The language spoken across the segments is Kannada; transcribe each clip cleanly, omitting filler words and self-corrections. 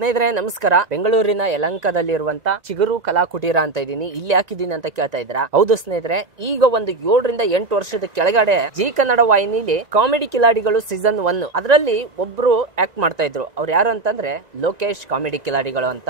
ಸ್ನೇಹಿತರೆ ನಮಸ್ಕಾರ. ಬೆಂಗಳೂರಿನ ಯಲಹಂಕದಲ್ಲಿರುವಂತ ಚಿಗುರು ಕಲಾ ಕುಟೀರ ಅಂತ ಇದೀನಿ. ಇಲ್ಲಿ ಹಾಕಿದೀನಿ ಅಂತ ಕೇಳ್ತಾ ಇದ್ರ? ಹೌದು ಸ್ನೇಹಿತರೆ, ಈಗ ಒಂದು 7 ರಿಂದ 8 ವರ್ಷದ ಕೆಳಗಡೆ ಜಿ ಕನ್ನಡ ವಾಹಿನಿಲಿ ಕಾಮಿಡಿ ಕಿಲಾಡಿಗಳು ಸೀಸನ್ 1 ಅದರಲ್ಲಿ ಒಬ್ರು ಆಕ್ಟ್ ಮಾಡ್ತಾ ಇದ್ರು. ಅವ್ರು ಯಾರು ಅಂತಂದ್ರೆ ಲೋಕೇಶ್ ಕಾಮಿಡಿ ಕಿಲಾಡಿಗಳು ಅಂತ.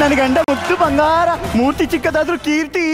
ನನ್ನ ಗಂಡ ಮುದ್ದು ಬಂಗಾರ, ಮೂರ್ತಿ ಚಿಕ್ಕದಾದ್ರೂ ಕೀರ್ತಿ.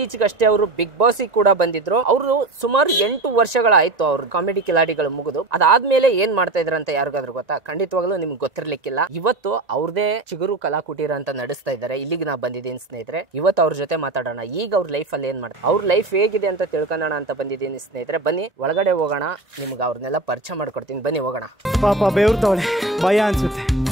ಇತ್ತೀಚೆಗಷ್ಟೇ ಅವರು ಬಿಗ್ ಬಾಸ್ ಕೂಡ ಬಂದಿದ್ರು. ಅವರು ಸುಮಾರು 8 ವರ್ಷಗಳಾಯ್ತು ಅವ್ರ ಕಾಮಿಡಿ ಕಿಲಾಡಿಗಳು ಮುಗಿದು. ಅದಾದ್ಮೇಲೆ ಏನ್ ಮಾಡ್ತಾ ಇದ್ರ ಅಂತ ಯಾರಿಗಾದ್ರೂ ಗೊತ್ತಾ? ಖಂಡಿತವಾಗ್ಲೂ ನಿಮ್ಗೆ ಗೊತ್ತಿರ್ಲಿಕ್ಕಿಲ್ಲ. ಇವತ್ತು ಅವ್ರದೇ ಚಿಗುರು ಕಲಾ ಕುಟೀರ ಅಂತ ನಡೆಸ್ತಾ ಇದ್ದಾರೆ. ಇಲ್ಲಿಗೆ ನಾ ಬಂದಿದ್ದೀನಿ ಸ್ನೇಹಿತರೆ. ಇವತ್ತು ಅವ್ರ ಜೊತೆ ಮಾತಾಡೋಣ. ಈಗ ಅವ್ರ ಲೈಫ್ ಅಲ್ಲಿ ಏನ್ ಮಾಡ್ತಾರೆ, ಅವ್ರ ಲೈಫ್ ಹೇಗಿದೆ ಅಂತ ತಿಳ್ಕೊಳ್ಳೋಣ ಅಂತ ಬಂದಿದ್ದೀನಿ ಸ್ನೇಹಿತರೆ. ಬನ್ನಿ ಒಳಗಡೆ ಹೋಗೋಣ, ನಿಮ್ಗೆ ಅವ್ರನ್ನೆಲ್ಲ ಪರಿಚಯ ಮಾಡ್ಕೊಡ್ತೀನಿ. ಬನ್ನಿ ಹೋಗೋಣ. ಪಾಪ ಬೇವ್ರತವಳೆ, ಭಯ ಅನ್ಸುತ್ತೆ.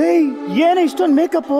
ಲೇ, ಏನ ಇಷ್ಟೊಂದು ಮೇಕಪ್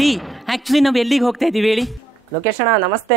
ರೀ? ಆಕ್ಚುಲಿ ನಾವು ಎಲ್ಲಿಗೆ ಹೋಗ್ತಾ ಇದೀವಿ ಹೇಳಿ? ಲೋಕೇಶ್ ಅಣ್ಣ ನಮಸ್ತೆ.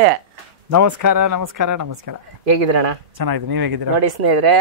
ನಮಸ್ಕಾರ ನಮಸ್ಕಾರ ನಮಸ್ಕಾರ. ಹೇಗಿದ್ರಣ್ಣ? ಚೆನ್ನಾಗಿದೆ, ನೀವ್ ಹೇಗಿದ್ದೀರಾ? ನೋಡಿ ಸ್ನೇಹಿತರೆ,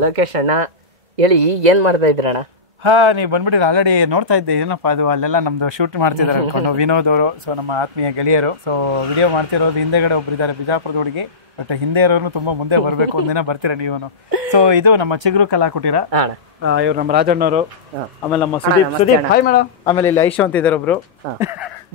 ಲೋಕೇಶ್ ಅಣ್ಣ ಹೇಳಿ, ಈಗ ಏನ್ ಮಾಡ್ತಾ ಇದ್ರಣ್ಣ? ಹಾ, ನೀವು ಬಂದ್ಬಿಟ್ಟಿದ್ರೆ ಆಲ್ರೆಡಿ ನೋಡ್ತಾ ಇದ್ದೆ. ಏನಪ್ಪ ಅದು ಅಲ್ಲೆಲ್ಲ ನಮ್ದು ಶೂಟ್ ಮಾಡ್ತಿದ್ದಾರೆ ಅನ್ಕೊಂಡು ವಿನೋದ್ ಅವರು. ಸೊ ನಮ್ಮ ಆತ್ಮೀಯ ಗೆಳೆಯರು. ಸೊ ವಿಡಿಯೋ ಮಾಡ್ತಿರೋದು ಹಿಂದೆಗಡೆ ಒಬ್ರು ಇದ್ದಾರೆ, ಬಿಜಾಪುರದ ಹುಡುಗಿ. ಬಟ್ ಹಿಂದೆ ಇರೋರು ತುಂಬಾ ಮುಂದೆ ಬರ್ಬೇಕು, ಒಂದಿನ ಬರ್ತೀರಾ ನೀವು. ಸೊ ಇದು ನಮ್ಮ ಚಿಗುರು ಕಲಾ ಕುಟೀರ. ಇವ್ರು ನಮ್ಮ ರಾಜಣ್ಣವರು, ಆಮೇಲೆ ನಮ್ಮ ಸುದೀಪ್ ಹಾಯ್ ಮೇಡಮ್, ಆಮೇಲೆ ಇಲ್ಲಿ ಐಶು ಅಂತ ಇದ್ದಾರೆ ಒಬ್ರು.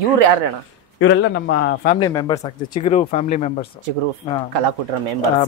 ಇವ್ರು ಯಾರಣ್ಣ? ಇವರೆಲ್ಲ ನಮ್ಮ ಫ್ಯಾಮಿಲಿ ಮೆಂಬರ್ಸ್ ಆಗ್ತದೆ, ಚಿಗುರು ಫ್ಯಾಮಿಲಿ ಮೆಂಬರ್ಸ್. ಚಿಗುರು ಕಲಾ ಕುಟೀರ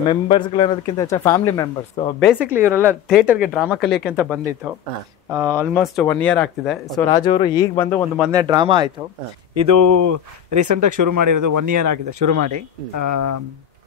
ಮೆಂಬರ್ಸ್ಗಳು ಅನ್ನೋದಕ್ಕಿಂತ ಹೆಚ್ಚಾಗಿ ಫ್ಯಾಮಿಲಿ ಮೆಂಬರ್ಸ್. ಬೇಸಿಕ್ಲಿ ಇವರೆಲ್ಲ ಥಿಯೇಟರ್ಗೆ ಡ್ರಾಮಾ ಕಲಿಯಕ್ಕೆ ಅಂತ ಬಂದಿತ್ತು. ಆಲ್ಮೋಸ್ಟ್ 1 year ಆಗ್ತಿದೆ. ಸೊ ರಾಜು ಅವರು ಈಗ ಬಂದು ಒಂದು ಮೊನ್ನೆ ಡ್ರಾಮಾ ಆಯ್ತು. ಇದು ರೀಸೆಂಟ್ ಆಗಿ ಶುರು ಮಾಡಿರೋದು, 1 year ಆಗಿದೆ ಶುರು ಮಾಡಿ.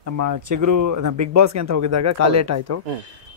ನಮ್ಮ ಚಿಗುರು ಬಿಗ್ ಬಾಸ್ಗೆ ಅಂತ ಹೋಗಿದ್ದಾಗ ಕಾಲೇಟ್ ಆಯ್ತು.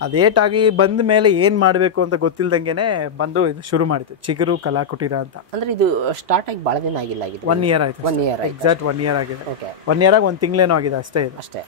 ಅದೇಟಾಗಿ ಬಂದ ಮೇಲೆ ಏನ್ ಮಾಡ್ಬೇಕು ಅಂತ ಗೊತ್ತಿಲ್ದಂಗೆನೆ ಬಂದು ಇದು ಶುರು ಮಾಡಿತ್ತು, ಚಿಗುರು ಕಲಾ ಕುಟೀರ ಅಂತ. ಅಂದ್ರೆ ಇದು ಸ್ಟಾರ್ಟ್ ಆಗಿ ಬಹಳ ದಿನ ಆಗಿಲ್ಲ. 1 year ಆಯ್ತು. 1 year ಎಕ್ಸಾಕ್ಟ್ 1 year ಆಗಿದೆ. 1 year ಆಗಿ 1 ತಿಂಗಳೇನೋ ಆಗಿದೆ ಅಷ್ಟೇ. ಇದು ಅಷ್ಟೇ.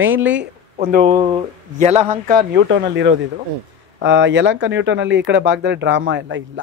ಮೇನ್ಲಿ ಒಂದು ಯಲಹಂಕ ನ್ಯೂ ಟೌನ್ ಅಲ್ಲಿ ಇರೋದು ಇದು. ಯಲಹಂಕ ನ್ಯೂ ಟೌನ್ ಅಲ್ಲಿ ಈ ಕಡೆ ಭಾಗದಲ್ಲಿ ಡ್ರಾಮಾ ಎಲ್ಲ ಇಲ್ಲ.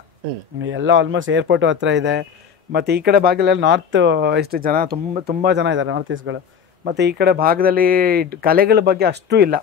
ಎಲ್ಲ ಆಲ್ಮೋಸ್ಟ್ ಏರ್ಪೋರ್ಟ್ ಹತ್ರ ಇದೆ. ಮತ್ತೆ ಈ ಕಡೆ ಭಾಗದಲ್ಲಿ ನಾರ್ತ್ ಎಷ್ಟು ಜನ, ತುಂಬಾ ಜನ ಇದ್ದಾರೆ ನಾರ್ತ್ ಈಸ್ಟ್ಗಳು. ಮತ್ತೆ ಈ ಕಡೆ ಭಾಗದಲ್ಲಿ ಕಲೆಗಳ ಬಗ್ಗೆ ಅಷ್ಟು ಇಲ್ಲ.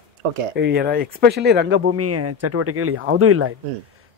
ಎಕ್ಸ್ಪೆಷಲಿ ರಂಗಭೂಮಿ ಚಟುವಟಿಕೆಗಳು ಯಾವುದೂ ಇಲ್ಲ.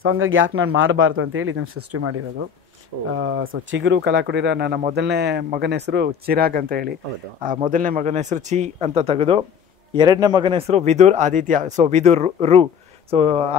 ಸೊ ಹಂಗಾಗಿ ಯಾಕೆ ನಾನು ಮಾಡಬಾರ್ದು ಅಂತ ಹೇಳಿ ಇದನ್ನು ಸೃಷ್ಟಿ ಮಾಡಿರೋದು. ಸೊ ಚಿಗುರು ಕಲಾ ಕುಟೀರ. ನನ್ನ ಮೊದಲನೇ ಮಗನ ಹೆಸರು ಚಿರಾಗ್ ಅಂತ ಹೇಳಿ, ಆ ಮೊದಲನೇ ಮಗನ ಹೆಸರು ಚಿ ಅಂತ ತೆಗೆದು, ಎರಡನೇ ಮಗನ ಹೆಸರು ವಿದುರ್ ಆದಿತ್ಯ. ಸೊ ವಿದುರ್ ರು, ಸೊ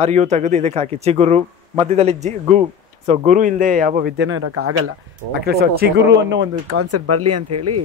RU ತೆಗೆದು ಇದಕ್ಕೆ ಹಾಕಿ ಚಿಗುರು, ಮಧ್ಯದಲ್ಲಿ ಗು. ಸೊ ಗುರು ಇಲ್ಲದೆ ಯಾವ ವಿದ್ಯೆನೂ ಇರೋಕೆ ಆಗಲ್ಲ. ಆಕ್ಚುಲಿ ಸೊ ಚಿಗುರು ಅನ್ನೋ ಒಂದು ಕಾನ್ಸೆಪ್ಟ್ ಬರಲಿ ಅಂತ ಹೇಳಿ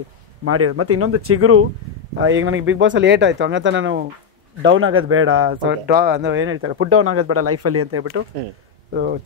ಮಾಡಿರೋದು. ಮತ್ತೆ ಇನ್ನೊಂದು ಚಿಗುರು, ಈಗ ನನಗೆ ಬಿಗ್ ಬಾಸ್ ಅಲ್ಲಿ ಲೇಟ್ ಆಯ್ತು, ಹಂಗಂತ ನಾನು ಡೌನ್ ಆಗೋದು ಬೇಡ, ಅಂದ್ರೆ ಏನ್ ಹೇಳ್ತಾರೆ, ಪುಟ್ ಡೌನ್ ಆಗೋದು ಬೇಡ ಲೈಫಲ್ಲಿ ಅಂತ ಹೇಳ್ಬಿಟ್ಟು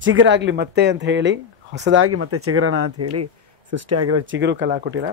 ಚಿಗುರಾಗ್ಲಿ ಮತ್ತೆ ಅಂತ ಹೇಳಿ, ಹೊಸದಾಗಿ ಮತ್ತೆ ಚಿಗುರಣ ಅಂತ ಹೇಳಿ ಸೃಷ್ಟಿಯಾಗಿರೋ ಚಿಗುರು ಕಲಾ ಕುಟೀರ.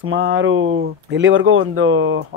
ಸುಮಾರು ಇಲ್ಲಿವರೆಗೂ ಒಂದು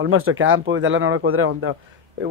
ಆಲ್ಮೋಸ್ಟ್ ಕ್ಯಾಂಪು ಇದೆಲ್ಲ ನೋಡಕ್ ಹೋದ್ರೆ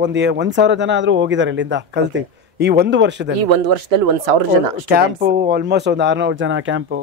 ಒಂದು 1,000 ಜನ ಆದ್ರೂ ಹೋಗಿದ್ದಾರೆ ಇಲ್ಲಿಂದ ಕಲ್ತಿ. ಈ 1 ವರ್ಷದಲ್ಲಿ 1,000 ಜನ ಕ್ಯಾಂಪು, ಆಲ್ಮೋಸ್ಟ್ ಒಂದು 600 ಜನ ಕ್ಯಾಂಪು.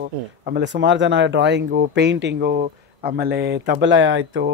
ಆಮೇಲೆ ಸುಮಾರು ಜನ ಡ್ರಾಯಿಂಗು, ಪೇಂಟಿಂಗು, ಆಮೇಲೆ ತಬಲ ಆಯ್ತು,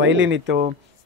ವೈಲಿನ್ ಇತ್ತು,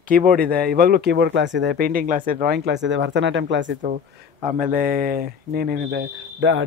ಕೀಬೋರ್ಡ್ ಇದೆ, ಇವಾಗಲೂ ಕೀಬೋರ್ಡ್ ಕ್ಲಾಸ್ ಇದೆ, ಪೇಂಟಿಂಗ್ ಕ್ಲಾಸ್ ಇದೆ, ಡ್ರಾಯಿಂಗ್ ಕ್ಲಾಸ್ ಇದೆ, ಭರತನಾಟ್ಯಂ ಕ್ಲಾಸ್ ಇತ್ತು, ಆಮೇಲೆ ಇನ್ನೇನೇನಿದೆ,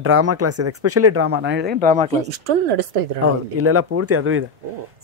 ಡ್ರಾಮಾ ಕ್ಲಾಸ್ ಇದೆ. ಎಸ್ಪೆಷಲಿ ಡ್ರಾಮಾ, ನಾನು ಹೇಳಿದೆ ಡ್ರಾಮಾ ಕ್ಲಾಸ್ ಇಷ್ಟೊಂದು ನಡೆಸ್ತಾ ಇದ್ರು. ಇಲ್ಲೆಲ್ಲ ಪೂರ್ತಿ ಅದು ಇದೆ.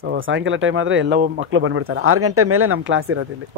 ಸೊ ಸಾಯಂಕಾಲ ಟೈಮ್ ಆದ್ರೆ ಎಲ್ಲವೂ ಮಕ್ಕಳು ಬಂದ್ಬಿಡ್ತಾರೆ. 6 ಗಂಟೆ ಮೇಲೆ ನಮ್ಮ ಕ್ಲಾಸ್ ಇರೋದು ಇಲ್ಲಿ.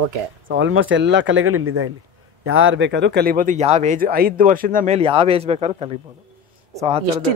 ಸೊ ಆಲ್ಮೋಸ್ಟ್ ಎಲ್ಲ ಕಲೆಗಳು ಇಲ್ಲಿದೆ. ಇಲ್ಲಿ ಯಾರು ಬೇಕಾದ್ರೂ ಕಲಿಬೋದು. ಯಾವ ಏಜ್, 5 ವರ್ಷದಿಂದ ಮೇಲೆ ಯಾವ ಏಜ್ ಬೇಕಾದ್ರೂ ಕಲಿಬೋದು. ಸೊ ಆ ಥರದ್ದು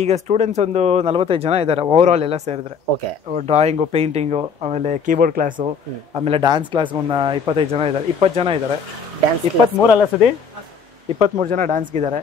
ಈಗ ಸ್ಟೂಡೆಂಟ್ಸ್ ಒಂದು 45 ಜನ ಇದ್ದಾರೆ ಓವರ್ ಆಲ್ ಎಲ್ಲ ಸೇರಿದ್ರೆ. ಡ್ರಾಯಿಂಗು, ಪೇಂಟಿಂಗು, ಆಮೇಲೆ ಕೀಬೋರ್ಡ್ ಕ್ಲಾಸು, ಆಮೇಲೆ ಡ್ಯಾನ್ಸ್ ಕ್ಲಾಸ್ ಒಂದು 25 ಜನ ಇದ್ದಾರೆ, 20 ಜನ ಇದ್ದಾರೆ. 23 ಅಲ್ಲ ಸುದಿ, 23 ಜನ ಡ್ಯಾನ್ಸ್ಗೆ ಇದ್ದಾರೆ.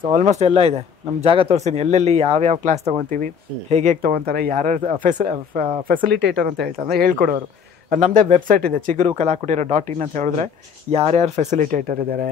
ಸೊ ಆಲ್ಮೋಸ್ಟ್ ಎಲ್ಲ ಇದೆ. ನಮ್ಮ ಜಾಗ ತೋರಿಸ್ತೀನಿ, ಎಲ್ಲೆಲ್ಲಿ ಯಾವ್ಯಾವ ಕ್ಲಾಸ್ ತಗೊಂತೀವಿ, ಹೇಗೆ ತಗೊಂತಾರೆ, ಯಾರ್ಯಾರು ಫೆಸಿಲಿಟೇಟರ್ ಅಂತ ಹೇಳ್ತಾರೆ, ಅಂದ್ರೆ ಹೇಳ್ಕೊಡೋರು. ನಮ್ದೇ ವೆಬ್ಸೈಟ್ ಇದೆ, ಚಿಗುರು ಕಲಾ ಕುಟೀರ .in ಅಂತ ಹೇಳಿದ್ರೆ ಯಾರ್ಯಾರು ಫೆಸಿಲಿಟೇಟರ್ ಇದ್ದಾರೆ,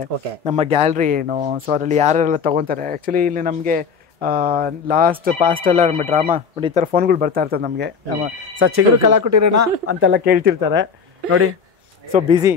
ನಮ್ಮ ಗ್ಯಾಲರಿ ಏನು, ಸೊ ಅದರಲ್ಲಿ ಯಾರ್ಯಾರೆಲ್ಲ ತಗೊಂತಾರೆ. ಆ್ಯಕ್ಚುಲಿ ಇಲ್ಲಿ ನಮಗೆ ಪಾಸ್ಟ್ ಎಲ್ಲ ನಮ್ಮ ಡ್ರಾಮಾ ಈ ಥರ ಫೋನ್ಗಳು ಬರ್ತಾ ಇರ್ತದೆ ನಮಗೆ. ಸರ್ ಚಿಗುರು ಕಲಾ ಕುಟೀರನ ಅಂತೆಲ್ಲ ಕೇಳ್ತಿರ್ತಾರೆ ನೋಡಿ. So busy.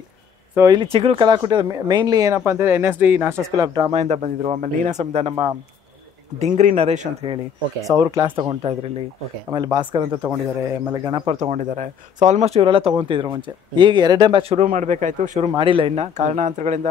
ಸೊ ಇಲ್ಲಿ ಚಿಗುರು ಕಲಾ ಕುಟೀರ ಮೇನ್ಲಿ ಏನಪ್ಪ ಅಂತಂದರೆ NSD national school of drama ಇಂದ ಬಂದಿದ್ರು. ಆಮೇಲೆ ನೀನಾಸಂದ ನಮ್ಮ ಡಿಂಗ್ರಿ ನರೇಶ್ ಅಂತ ಹೇಳಿ, ಸೊ ಅವ್ರು ಕ್ಲಾಸ್ ತಗೊಂತಾ ಇದ್ರು ಇಲ್ಲಿ. ಆಮೇಲೆ ಭಾಸ್ಕರ್ ಅಂತ ತಗೊಂಡಿದ್ದಾರೆ, ಆಮೇಲೆ ಗಣಪರ್ ತಗೊಂಡಿದ್ದಾರೆ. ಸೊ ಆಲ್ಮೋಸ್ಟ್ ಇವರೆಲ್ಲ ತಗೊಂತಿದ್ರು ಮುಂಚೆ. ಈಗ 2ನೇ ಬ್ಯಾಚ್ ಶುರು ಮಾಡಬೇಕಾಯ್ತು, ಶುರು ಮಾಡಿಲ್ಲ ಇನ್ನ, ಕಾರಣಾಂತರಗಳಿಂದ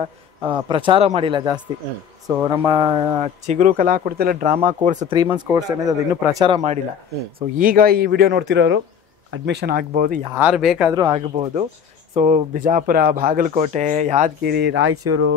ಪ್ರಚಾರ ಮಾಡಿಲ್ಲ ಜಾಸ್ತಿ. ಸೊ ನಮ್ಮ ಚಿಗುರು ಕಲಾ ಕುಟೀರ ಡ್ರಾಮಾ ಕೋರ್ಸ್ 3 months ಕೋರ್ಸ್ ಏನಿದೆ ಅದು ಇನ್ನೂ ಪ್ರಚಾರ ಮಾಡಿಲ್ಲ. ಸೊ ಈಗ ಈ ವಿಡಿಯೋ ನೋಡ್ತಿರೋರು ಅಡ್ಮಿಷನ್ ಆಗ್ಬೋದು, ಯಾರು ಬೇಕಾದರೂ ಆಗ್ಬೋದು. ಸೊ ಬಿಜಾಪುರ, ಬಾಗಲಕೋಟೆ, ಯಾದಗಿರಿ, ರಾಯಚೂರು,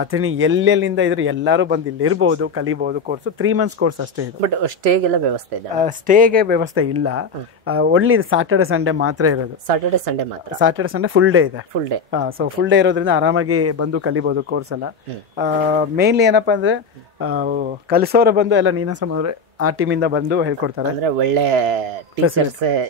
ಅಥಣಿ ಎಲ್ಲೆಲ್ಲಿಂದ ಇದ್ರೆ ಎಲ್ಲರೂ ಬಂದು ಇಲ್ಲಿ ಇರ್ಬೋದು, ಕಲಿಬಹುದು. ಕೋರ್ಸ್ 3 months ಕೋರ್ಸ್ ಅಷ್ಟೇ ಇದು. ಬಟ್ ಸ್ಟೇಗೆಲ್ಲ ವ್ಯವಸ್ಥೆ ಇದೆ? ಸ್ಟೇಗೆ ವ್ಯವಸ್ಥೆ ಇಲ್ಲ, ಒಳ್ಳೆ ಸಾಟರ್ಡೆ ಸಂಡೇ ಮಾತ್ರ ಇರೋದು. ಸಾಟರ್ಡೆ ಸಂಡೇ ಮಾತ್ರ? ಸಾಟರ್ಡೆ ಸಂಡೇ ಫುಲ್ ಡೇ ಇದೆ. Full day. So full day ಇರೋದ್ರಿಂದ ಆರಾಮಾಗಿ ಬಂದು ಕಲಿಬಹುದು ಕೋರ್ಸ್ ಎಲ್ಲ. ಮೇನ್ಲಿ ಏನಪ್ಪಾ ಅಂದ್ರೆ ಕಲಿಸೋರು ಬಂದು ಎಲ್ಲ ನೀನಾಸಂ ಅವ್ರೆ ಆ ಟೀಮಿಂದ ಬಂದು ಹೇಳ್ಕೊಡ್ತಾರೆ. ಅಂದ್ರೆ ಒಳ್ಳೆ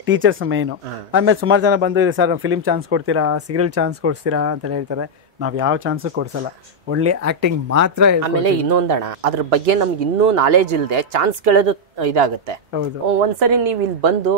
ಟೀಚರ್ಸ್ ಮೇನು. ಆಮೇಲೆ ಸುಮಾರು ಜನ ಬಂದು ಸರ್ ಫಿಲಿಂ ಚಾನ್ಸ್ ಕೊಡ್ತೀರಾ, ಸೀರಿಯಲ್ ಚಾನ್ಸ್ ಕೊಡ್ತೀರಾ ಅಂತ ಹೇಳ್ತಾರೆ. ನಾವ್ ಯಾವ ಚಾನ್ಸ್ ಕೊಡ್ಸಲ್ಲ, ಓನ್ಲಿ ಆಕ್ಟಿಂಗ್ ಮಾತ್ರ. ಆಮೇಲೆ ಇನ್ನೊಂದಣ ಅದ್ರ ಬಗ್ಗೆ ನಮ್ಗೆ ಇನ್ನೂ ನಾಲೆಜ್ ಇಲ್ಲದೆ ಚಾನ್ಸ್ ಕೇಳೋದು ಇದಾಗುತ್ತೆ. ಹೌದು. ಒಂದ್ಸರಿ ನೀವು ಇಲ್ಲಿ ಬಂದು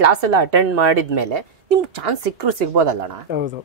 ಕ್ಲಾಸ್ ಎಲ್ಲ ಅಟೆಂಡ್ ಮಾಡಿದ್ಮೇಲೆ ನಿಮ್ಗೆ ಚಾನ್ಸ್ ಸಿಕ್ಕರು ಸಿಗ್ಬೋದಲ್ಲಣ್ಣ? ಹೌದು.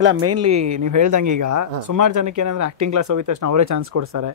ಇಲ್ಲ ಮೇನ್ಲಿ ನೀವು ಹೇಳ್ದಂಗೆ ಈಗ ಸುಮಾರು ಜನಕ್ಕೆ ಏನಂದ್ರೆ ಆಕ್ಟಿಂಗ್ ಕ್ಲಾಸ್ ಹೋಗಿದ ತಕ್ಷಣ ಅವರೇ ಚಾನ್ಸ್ ಕೊಡ್ತಾರೆ,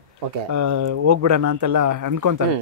ಹೋಗ್ಬಿಡೋಣ ಅಂತೆಲ್ಲ ಅನ್ಕೊಂತಾರೆ.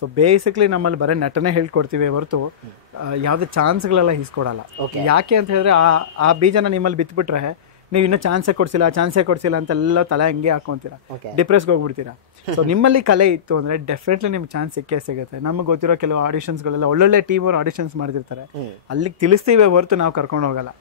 ಸೊ ಬೇಸಿಕ್ಲಿ ನಮ್ಮಲ್ಲಿ ಬರೀ ನಟನೆ ಹೇಳ್ಕೊಡ್ತೀವಿ ಹೊರತು ಯಾವ್ದು ಚಾನ್ಸ್ಗಳೆಲ್ಲ ಇಸ್ಕೊಡಲ್ಲ. ಯಾಕೆ ಅಂತ ಹೇಳಿದ್ರೆ ಆ ಬೀಜನ ನಿಮ್ಮಲ್ಲಿ ಬಿತ್ಬಿಟ್ರೆ ನೀವು ಇನ್ನೂ ಚಾನ್ಸೇ ಕೊಡ್ಸಿಲ್ಲ ಅಂತೆಲ್ಲ ತಲೆ ಹಂಗೆ ಹಾಕೊಂತೀರಾ, ಡಿಪ್ರೆಸ್ಗೆ ಹೋಗ್ಬಿಡ್ತೀರಾ. ಸೊ ನಿಮ್ಮಲ್ಲಿ ಕಲೆ ಇತ್ತು ಅಂದ್ರೆ ಡೆಫಿನೆಟ್ಲಿ ನಿಮ್ಗೆ ಚಾನ್ಸ್ ಸಿಗುತ್ತೆ. ನಮ್ಗೆ ಗೊತ್ತಿರೋ ಕೆಲವು ಆಡಿಷನ್ಸ್ಗಳೆಲ್ಲ ಒಳ್ಳೊಳ್ಳೆ ಟೀಮ್ ಅವರು ಆಡಿಷನ್ಸ್ ಮಾಡಿರ್ತಾರೆ, ಅಲ್ಲಿಗೆ ತಿಳಿಸ್ತೀವಿ ಹೊರತು ನಾವು ಕರ್ಕೊಂಡು ಹೋಗಲ್ಲ.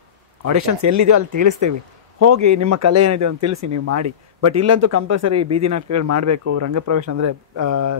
ಆಡಿಷನ್ಸ್ ಎಲ್ಲಿದೆಯೋ ಅಲ್ಲಿ ತಿಳಿಸ್ತೀವಿ, ಹೋಗಿ ನಿಮ್ಮ ಕಲೆ ಏನಿದೆ ಅಂತ ತಿಳಿಸಿ ನೀವು ಮಾಡಿ. ಬಟ್ ಇಲ್ಲಂತೂ ಕಂಪಲ್ಸರಿ ಬೀದಿ ನಾಟಕಗಳು ಮಾಡಬೇಕು, ರಂಗಪ್ರವೇಶ ಅಂದ್ರೆ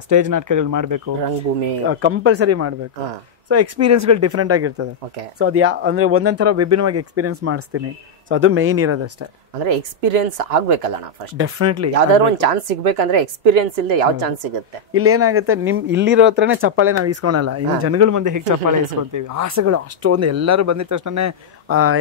ಸ್ಟೇಜ್ ನಾಟಕಗಳು ಮಾಡಬೇಕು, ರಂಗಭೂಮಿ ಕಂಪಲ್ಸರಿ ಮಾಡಬೇಕು. ಸೊ ಎಕ್ಸ್ಪೀರಿಯನ್ಸ್ಗಳು ಡಿಫ್ರೆಂಟ್ ಆಗಿರ್ತದೆ. ಸೊ ಅದು ಅಂದ್ರೆ ಒಂದೊಂದ್ ಥರ ವಿಭಿನ್ನವಾಗಿ ಎಕ್ಸ್ಪೀರಿಯನ್ಸ್ ಮಾಡಿಸ್ತೀನಿ. ಸೊ ಅದು ಮೇನ್ ಇರೋದಷ್ಟೇ. ಅಂದ್ರೆ ಎಕ್ಸ್ಪೀರಿಯನ್ಸ್ ಆಗ್ಬೇಕಲ್ಲ ನಾ ಫಸ್ಟ್. ಡೆಫಿನೆಟ್ಲಿ ಯಾವ್ದಾದ್ರು ಒಂದು ಚಾನ್ಸ್ ಸಿಗ್ಬೇಕಂದ್ರೆ ಎಕ್ಸ್ಪೀರಿಯನ್ಸ್ ಇಲ್ಲದೆ ಯಾವ ಚಾನ್ಸ್ ಸಿಗುತ್ತೆ? ಇಲ್ಲಿ ಏನಾಗುತ್ತೆ, ಇಲ್ಲಿರೋ ಹತ್ರನೇ ಚಪ್ಪಾಳೆ ನಾವು ಇಸ್ಕೊಳಲ್ಲ, ಇನ್ನು ಜನಗಳ ಮುಂದೆ ಹೇಗೆ ಚಪ್ಪಾಳೆ ಇಸ್ಕೊಂತೀವಿ. ಆಸೆಗಳು ಅಷ್ಟೊಂದು, ಎಲ್ಲರೂ ಬಂದಿದ ತಕ್ಷಣ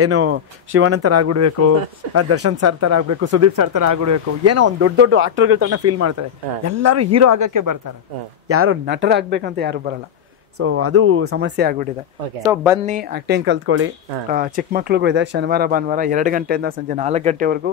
ಏನು ಶಿವಾನಂದ್ ಥರ ಆಗ್ಬಿಡ್ಬೇಕು, ದರ್ಶನ್ ಸರ್ ಥರ ಆಗ್ಬೇಕು, ಸುದೀಪ್ ಸರ್ ಥರ ಆಗ್ಬಿಡ್ಬೇಕು, ಏನೋ ಒಂದು ದೊಡ್ಡ ದೊಡ್ಡ ಆಕ್ಟರ್ಗಳ ಥರನೇ ಫೀಲ್ ಮಾಡ್ತಾರೆ. ಎಲ್ಲರೂ ಹೀರೋ ಆಗಕ್ಕೆ ಬರ್ತಾರೆ, ಯಾರು ನಟರಾಗ್ಬೇಕಂತ ಯಾರು ಬರಲ್ಲ. ಸೊ ಅದು ಸಮಸ್ಯೆ ಆಗ್ಬಿಟ್ಟಿದೆ. ಸೊ ಬನ್ನಿ ಆಕ್ಟಿಂಗ್ ಕಲ್ತ್ಕೊಳ್ಳಿ. ಚಿಕ್ಕ ಮಕ್ಳಿಗೂ ಇದೆ, ಶನಿವಾರ ಭಾನುವಾರ 2 ಗಂಟೆಯಿಂದ ಸಂಜೆ 4 ಗಂಟೆವರೆಗೂ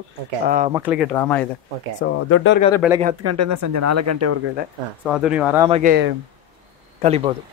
ಮಕ್ಕಳಿಗೆ ಡ್ರಾಮಾ ಇದೆ. ಸೊ ದೊಡ್ಡವ್ರಿಗಾದ್ರೆ ಬೆಳಗ್ಗೆ 10 ಗಂಟೆಯಿಂದ ಸಂಜೆ 4 ಗಂಟೆವರೆಗೂ ಇದೆ. ಸೊ ಅದು ನೀವು ಆರಾಮಾಗಿ ಕಲಿಬಹುದು.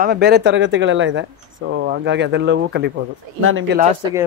ಆಮೇಲೆ ಬೇರೆ ತರಗತಿಗಳೆಲ್ಲ ಇದೆ. ಸೊ ಹಂಗಾಗಿ ಅದೆಲ್ಲವೂ ಕಲಿಬಹುದು. ನಾನು ನಿಮ್ಗೆ ಲಾಸ್ಟಿಗೆ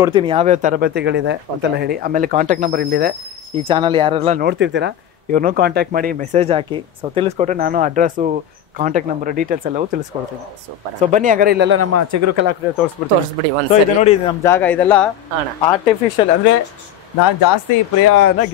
ಕೊಡ್ತೀನಿ ಯಾವ್ಯಾವ ತರಬೇತಿಗಳಿದೆ ಅಂತೆಲ್ಲ ಹೇಳಿ. ಆಮೇಲೆ ಕಾಂಟ್ಯಾಕ್ಟ್ ನಂಬರ್ ಇಲ್ಲಿದೆ. ಈ ಚಾನಲ್ ಯಾರೆಲ್ಲ ನೋಡ್ತಿರ್ತೀರಾ ಇವ್ರನ್ನೂ ಕಾಂಟ್ಯಾಕ್ಟ್ ಮಾಡಿ ಮೆಸೇಜ್ ಹಾಕಿ. ಸೊ ತಿಳಿಸ್ಕೊಟ್ರೆ ನಾನು ಅಡ್ರೆಸ್ಸು, ಕಾಂಟ್ಯಾಕ್ಟ್ ನಂಬರ್, ಡೀಟೇಲ್ಸ್ ಎಲ್ಲವೂ ತಿಳಿಸ್ಕೊಡ್ತೀನಿ. ಸೊ ಬನ್ನಿ ಹಾಗಾದ್ರೆ ಇಲ್ಲೆಲ್ಲ ನಮ್ಮ ಚಿಗುರು ಕಲಾಕೃತಿ ತೋರಿಸ್ಬಿಡಿ. ಸೊ ಇದು ನೋಡಿ, ನಮ್ಮ ಜಾಗ ಇದೆಲ್ಲ ಆರ್ಟಿಫಿಷಿಯಲ್. ಅಂದ್ರೆ ನಾನು ಜಾಸ್ತಿ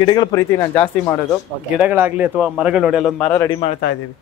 ಗಿಡಗಳ ಪ್ರೀತಿ ನಾನು ಜಾಸ್ತಿ ಮಾಡೋದು. ಗಿಡಗಳಾಗ್ಲಿ ಅಥವಾ ಮರಗಳು ನೋಡಿ, ಅಲ್ಲೊಂದು ಮರ ರೆಡಿ ಮಾಡ್ತಾ ಇದೀವಿ.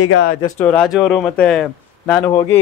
ಈಗ ಜಸ್ಟ್ ರಾಜು ಅವರು ಮತ್ತೆ ನಾನು ಹೋಗಿ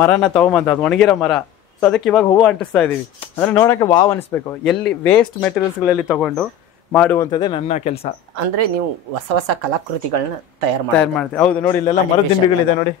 ಮರನ ತಗೊಂಬಂದ, ಅದು ಒಣಗಿರೋ ಮರ. ಸೊ ಅದಕ್ಕೆ ಇವಾಗ ಹೂವು ಅಂಟಿಸ್ತಾ ಇದೀವಿ. ಅಂದ್ರೆ ನೋಡಕ್ಕೆ ವಾವ್ ಅನಿಸ್ಬೇಕು. ಎಲ್ಲಿ ವೇಸ್ಟ್ ಮೆಟೀರಿಯಲ್ಸ್ಗಳಲ್ಲಿ ತಗೊಂಡು ಮಾಡುವಂಥದ್ದೇ ನನ್ನ ಕೆಲಸ. ಅಂದ್ರೆ ನೀವು ಹೊಸ ಹೊಸ ಕಲಾಕೃತಿಗಳನ್ನ ತಯಾರು ಮಾಡ್ತೀವಿ. ಹೌದು ನೋಡಿ, ಇಲ್ಲೆಲ್ಲ ಮರದ ದಿಂಬಿಗಳಿದೆ ನೋಡಿ.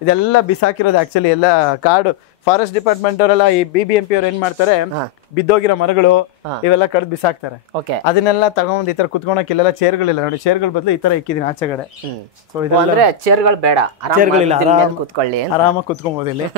ಇದೆಲ್ಲ ಬಿಸಾಕಿರೋದು ಆಕ್ಚುಲಿ ಎಲ್ಲ ಕಾಡು ಫಾರೆಸ್ಟ್ ಡಿಪಾರ್ಟ್ಮೆಂಟ್ ಅವರೆಲ್ಲ ಈ BBMP ಅವ್ರು ಏನ್ ಮಾಡ್ತಾರೆ, ಬಿದ್ದೋಗಿರೋ ಮರಗಳು ಇವೆಲ್ಲ ಕಡ್ದು ಬಿಸಾಕ್ತಾರೆ. ಅದನ್ನೆಲ್ಲ ತಗೊಂಡ್ ಈ ತರ ಕುತ್ಕೊಳಕ್ ಇಲ್ಲೆಲ್ಲ ಚೇರ್ಗಳಿಲ್ಲ ನೋಡಿ, ಚೇರ್ಗಳ ಬದಲು ಈ ತರ ಇಕ್ಕಿದೀನಿ ಆಚೆಗಡೆ. ಸೊ ಇದೆಲ್ಲ ಚೇರ್ಗಳು ಬೇಡ, ಚೇರ್ಗಳಿಲ್ಲ, ಆರಾಮಾಗಿ ಕುತ್ಕೊಬಹುದು ಇಲ್ಲಿ.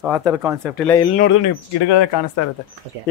ಸೊ ಆ ತರ ಕಾನ್ಸೆಪ್ಟ್ ಇಲ್ಲ. ಎಲ್ಲಿ ನೋಡಿದ್ರು ನೀವು ಗಿಡಗಳೇ ಕಾಣಿಸ್ತಾ ಇರುತ್ತೆ.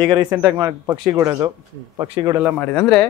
ಈಗ ರೀಸೆಂಟ್ ಆಗಿ ಪಕ್ಷಿಗೂಡೆಲ್ಲ ಮಾಡಿದೆ. ಅಂದ್ರೆ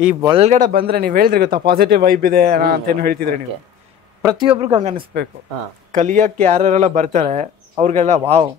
ಈ ಒಳಗಡೆ ಬಂದ್ರೆ ನೀವು ಹೇಳಿದ್ರೆ ಗೊತ್ತಾ, ಪಾಸಿಟಿವ್ ವೈಬ್ ಇದೆ ಅಂತೇನು ಹೇಳ್ತಿದ್ರೆ ನೀವು, ಪ್ರತಿಯೊಬ್ರಿಗೂ ಹಂಗ ಅನಿಸ್ಬೇಕು. ಕಲಿಯಕ್ಕೆ ಯಾರೆಲ್ಲ ಬರ್ತಾರೆ ಅವ್ರಿಗೆಲ್ಲ ವಾವ್,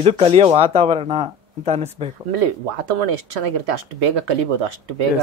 ಇದು ಕಲಿಯೋ ವಾತಾವರಣ ಅಂತ ಅನಿಸ್ಬೇಕು. ಆಮೇಲೆ ವಾತಾವರಣ ಎಷ್ಟು ಚೆನ್ನಾಗಿರುತ್ತೆ ಅಷ್ಟು ಬೇಗ ಕಲಿಬಹುದು, ಅಷ್ಟು ಬೇಗ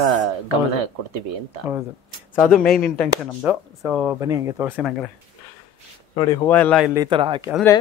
ಗಮನ ಕೊಡ್ತೀವಿ ಅಂತ. ಹೌದು. ಸೊ ಅದು ಮೇನ್ ಇಂಟೆನ್ಷನ್ ನಮ್ದು. ಸೊ ಬನ್ನಿ ಹಂಗೆ ತೋರಿಸಿ ನಂಗೆ ನೋಡಿ, ಹೂವು ಎಲ್ಲ ಇಲ್ಲಿ ಈ ತರ ಹಾಕಿ ಅಂದ್ರೆ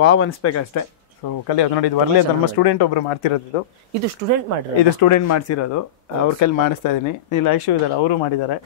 ವಾವ್ ಅನಿಸ್ಬೇಕಷ್ಟೇ. ಸೊ ಕಲಿಯೋದು ನೋಡಿ, ಇದು ವರ್ಲೆ ನಮ್ಮ ಸ್ಟೂಡೆಂಟ್ ಒಬ್ರು ಮಾಡ್ತಿರೋದು. ಇದು ಸ್ಟೂಡೆಂಟ್ ಮಾಡ್ಸಿರೋದು, ಅವ್ರ ಕೈಲಿ ಮಾಡಿಸ್ತಾ ಇದೀನಿ. ಇಲ್ಲಿ ಐಶು ಇದಲ್ಲ, ಅವರು ಮಾಡಿದ್ದಾರೆ.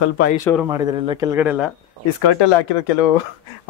ಸ್ವಲ್ಪ ಐಶು ಅವರು ಮಾಡಿದ್ದಾರೆ. ಇಲ್ಲ ಕೆಳಗಡೆ ಎಲ್ಲ ಈ ಸ್ಕರ್ಟ್ ಎಲ್ಲ ಹಾಕಿರೋ ಕೆಲವು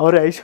ಅವರು ಐಶು.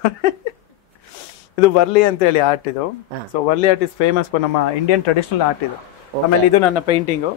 ಇದು ವರ್ಲಿ ಅಂತ ಹೇಳಿ ಆರ್ಟ್ ಇದು. So Warli art is famous for ನಮ್ಮ ಇಂಡಿಯನ್ ಟ್ರೆಡಿಷನಲ್ ಆರ್ಟ್ ಇದು. ಆಮೇಲೆ ಇದು ನನ್ನ ಪೇಂಟಿಂಗು.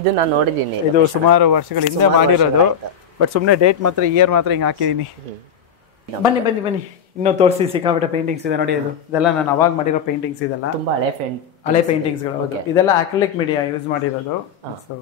ಇದು ನಾನು ನೋಡಿದ್ದೀನಿ, ಇದು ಸುಮಾರು ವರ್ಷಗಳ ಹಿಂದೆ ಮಾಡಿರೋದು. ಬಟ್ ಸುಮ್ಮನೆ ಡೇಟ್ ಮಾತ್ರ, ಇಯರ್ ಮಾತ್ರ ಹಿಂಗೆ ಹಾಕಿದೀನಿ. ಬನ್ನಿ ಬನ್ನಿ ಬನ್ನಿ, ಇನ್ನೂ ತೋರಿಸಿ. ಸಿಕ್ಕಾಪಟ್ಟೆ ಪೇಂಟಿಂಗ್ಸ್ ಇದೆ ನೋಡಿ. ಇದೆಲ್ಲ ನಾನು ಅವಾಗ ಮಾಡಿರೋ ಪೇಂಟಿಂಗ್ಸ್. ಇದೆಲ್ಲ ತುಂಬಾ ಹಳೆ ಪೇಂಟಿಂಗ್ಸ್ಗಳು. ಇದೆಲ್ಲ ಅಕ್ರಿಲಿಕ್ ಮೀಡಿಯಾ ಯೂಸ್ ಮಾಡಿರೋದು. ಸೊ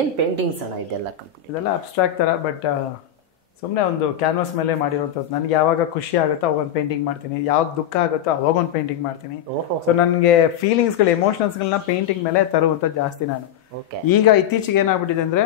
ಏನ್ ಪೇಂಟಿಂಗ್ಸ್ ಅಣ್ಣ ಇದೆಲ್ಲ? ಇದೆಲ್ಲ ಅಬ್ಸ್ಟ್ರಾಕ್ಟ್ ತರ, ಬಟ್ ಸುಮ್ಮನೆ ಒಂದು ಕ್ಯಾನ್ವಾಸ್ ಮೇಲೆ ಮಾಡಿರೋಂಥದ್ದು. ನನಗೆ ಯಾವಾಗ ಖುಷಿ ಆಗುತ್ತೋ ಅವಾಗ ಒಂದು ಪೇಂಟಿಂಗ್ ಮಾಡ್ತೀನಿ, ಯಾವಾಗ ದುಃಖ ಆಗುತ್ತೋ ಅವಾಗ ಒಂದು ಪೇಂಟಿಂಗ್ ಮಾಡ್ತೀನಿ. ಸೊ ನನಗೆ ಫೀಲಿಂಗ್ಸ್ಗಳು, ಎಮೋಷನ್ಸ್ಗಳನ್ನ ಪೇಂಟಿಂಗ್ ಮೇಲೆ ತರುವಂಥದ್ದು ಜಾಸ್ತಿ ನಾನು. ಈಗ ಇತ್ತೀಚೆಗೆ ಏನಾಗ್ಬಿಟ್ಟಿದೆ ಅಂದ್ರೆ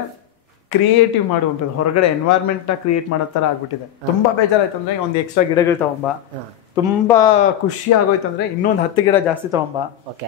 ಕ್ರಿಯೇಟಿವ್ ಮಾಡುವಂಥದ್ದು, ಹೊರಗಡೆ ಎನ್ವೈರ್ಮೆಂಟ್ನ ಕ್ರಿಯೇಟ್ ಮಾಡೋ ಥರ ಆಗ್ಬಿಟ್ಟಿದೆ. ತುಂಬಾ ಬೇಜಾರಾಯ್ತು ಅಂದ್ರೆ ಒಂದು ಎಕ್ಸ್ಟ್ರಾ ಗಿಡಗಳು ತಗೊಂಬ, ತುಂಬಾ ಖುಷಿ ಆಗೋಯ್ತು ಅಂದ್ರೆ ಇನ್ನೊಂದು 10 ಗಿಡ ಜಾಸ್ತಿ ತಗೊಂಬ,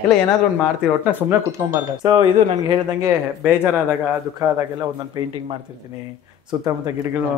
ಇಲ್ಲ ಏನಾದ್ರು ಒಂದು ಮಾಡ್ತೀವಿ, ಒಟ್ಟಿನ ಸುಮ್ಮನೆ ಕುತ್ಕೊಂಬಾರ್ದು. ಸೊ ಇದು ನನ್ಗೆ ಹೇಳಿದಂಗೆ ಬೇಜಾರಾದಾಗ, ದುಃಖ ಆದಾಗೆಲ್ಲ ಒಂದೊಂದು ಪೇಂಟಿಂಗ್ ಮಾಡ್ತಿರ್ತೀನಿ. ಸುತ್ತಮುತ್ತ ಗಿಡಗಳು.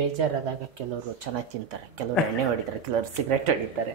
ಬೇಜಾರಾದಾಗ ಕೆಲವರು ಚೆನ್ನಾಗಿ ತಿಂತಾರೆ, ಕೆಲವರು ಎಣ್ಣೆ ಹೊಡಿತಾರೆ, ಕೆಲವರು ಸಿಗರೆಟ್ ಹೊಡಿತಾರೆ,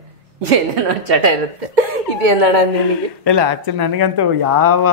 ಏನೇನೋ ಚಟ ಇರುತ್ತೆ. ಇದೇನಣ್ಣ ನಿನಗೆ? ಇಲ್ಲ ಆಕ್ಚುಲಿ ನನಗಂತೂ ಯಾವ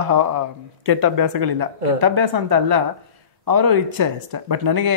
ಕೆಟ್ಟ ಅಭ್ಯಾಸಗಳಿಲ್ಲ. ಕೆಟ್ಟ ಅಭ್ಯಾಸ ಅಂತ ಅಲ್ಲ, ಅವರು ಇಚ್ಛೆ ಅಷ್ಟೇ. ಬಟ್ ನನಗೆ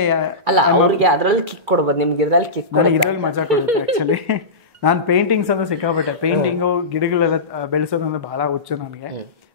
ಅಲ್ಲ, ಅವ್ರಿಗೆ ಅದ್ರಲ್ಲಿ ಕಿಕ್ ಕೊಡ್ಬೋದು, ನಿಮ್ಗೆ ಇದ್ರಲ್ಲಿ ಕಿಕ್ ನನಗೆ ಇದ್ರಲ್ಲಿ ಮಜಾ ಕೊಡುತ್ತೆ ಆ್ಯಕ್ಚುಲಿ. ನಾನು ಪೇಂಟಿಂಗ್ಸ್ ಅಂದ್ರೆ ಸಿಕ್ಕಾಪಟ್ಟೆ. ಪೇಂಟಿಂಗು, ಗಿಡಗಳೆಲ್ಲ ಬೆಳೆಸೋದಂದ್ರೆ ಬಹಳ ಹುಚ್ಚು ನನಗೆ.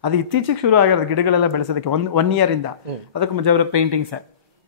ಅದು ಇತ್ತೀಚೆಗೆ ಶುರು ಆಗಿರೋದು ಗಿಡಗಳೆಲ್ಲ ಬೆಳೆಸೋದಕ್ಕೆ 1 year ಇಂದ. ಅದಕ್ಕೆ ಮುಂಚೆ ಅವರ ಪೇಂಟಿಂಗ್ಸೇ.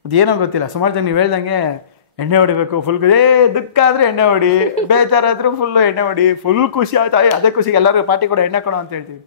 ಅದೇನೋ ಗೊತ್ತಿಲ್ಲ, ಸುಮಾರು ಜನ ನೀವು ಹೇಳ್ದಂಗೆ ಎಣ್ಣೆ ಹೊಡಿಬೇಕು, ಫುಲ್ ದುಃಖ ಆದ್ರೆ ಎಣ್ಣೆ ಹೊಡಿ, ಬೇಜಾರಾದ್ರೂ ಫುಲ್ ಎಣ್ಣೆ ಹೊಡಿ, ಫುಲ್ ಖುಷಿ ಆಯ್ತು ಅದೇ ಖುಷಿಗೆ ಎಲ್ಲರಿಗೂ ಪಾರ್ಟಿ ಕೊಡೋ, ಎಣ್ಣೆ ಕೊಡೋ ಅಂತ ಹೇಳ್ತೀವಿ.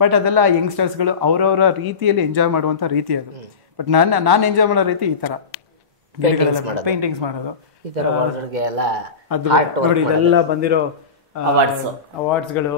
ಬಟ್ ಅದೆಲ್ಲ ಯಂಗ್ಸ್ಟರ್ಸ್ಗಳು ಅವರವರ ರೀತಿಯಲ್ಲಿ ಎಂಜಾಯ್ ಮಾಡುವಂಥ ರೀತಿ ಅದು. ಬಟ್ ನಾನು ಎಂಜಾಯ್ ಮಾಡೋ ರೀತಿ ಈ ಥರ ಗಿಡಗಳೆಲ್ಲ ಪೇಂಟಿಂಗ್ಸ್ ಮಾಡೋದು. ಅದು ನೋಡಿ, ಇದೆಲ್ಲ ಬಂದಿರೋ ಅವಾರ್ಡ್ಸ್ಗಳು.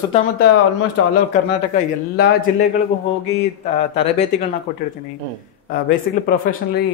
ಸುತ್ತಮುತ್ತ ಆಲ್ಮೋಸ್ಟ್ ಆಲ್ ಓವರ್ ಕರ್ನಾಟಕ ಎಲ್ಲಾ ಜಿಲ್ಲೆಗಳಿಗೂ ಹೋಗಿ ತರಬೇತಿಗಳನ್ನ ಕೊಟ್ಟಿರ್ತೀನಿ. ಬೇಸಿಕ್ಲಿ ಪ್ರೊಫೆಷನಲಿ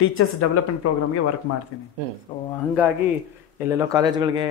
ಟೀಚರ್ಸ್ ಡೆವಲಪ್ಮೆಂಟ್ ಪ್ರೋಗ್ರಾಮ್ಗೆ ವರ್ಕ್ ಮಾಡ್ತೀನಿ. ಸೊ ಹಂಗಾಗಿ ಎಲ್ಲೆಲ್ಲೋ ಕಾಲೇಜ್ಗಳಿಗೆ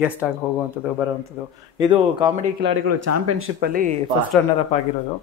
ಗೆಸ್ಟ್ ಆಗಿ ಹೋಗುವಂಥದ್ದು, ಬರುವಂಥದ್ದು. ಇದು ಕಾಮಿಡಿ ಕಿಲಾಡಿಗಳು ಚಾಂಪಿಯನ್ಶಿಪ್ ಅಲ್ಲಿ ಫಸ್ಟ್ ರನ್ನರ್ ಅಪ್ ಆಗಿರೋದು.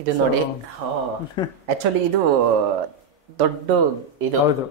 ಇದು ನೋಡಿ, ಆಕ್ಚುಲಿ ಇದು ದೊಡ್ಡ ಇದು. ಹೌದು,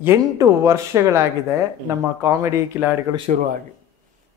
8 ವರ್ಷಗಳಾಗಿದೆ ನಮ್ಮ ಕಾಮಿಡಿ ಕಿಲಾಡಿಗಳು ಶುರು ಆಗಿ.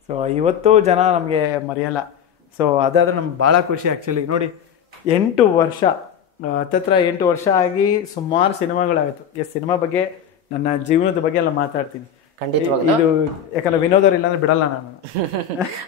ಸೊ ಇವತ್ತು ಜನ ನಮಗೆ ಮರೆಯಲ್ಲ. ಸೊ ಅದಾದ್ರೆ ನಮ್ಗೆ ಭಾಳ ಖುಷಿ ಆ್ಯಕ್ಚುಲಿ. ನೋಡಿ, 8 ವರ್ಷ, ಹತ್ತತ್ರ 8 ವರ್ಷ ಆಗಿ ಸುಮಾರು ಸಿನಿಮಾಗಳಾಯಿತು. ಸಿನಿಮಾ ಬಗ್ಗೆ, ನನ್ನ ಜೀವನದ ಬಗ್ಗೆ ಎಲ್ಲ ಮಾತಾಡ್ತೀನಿ ಖಂಡಿತವಾಗ್ಲೂ. ಇದು ಯಾಕಂದ್ರೆ ವಿನೋದವ್ರು ಇಲ್ಲಾಂದ್ರೆ ಬಿಡಲ್ಲ ನಾನು.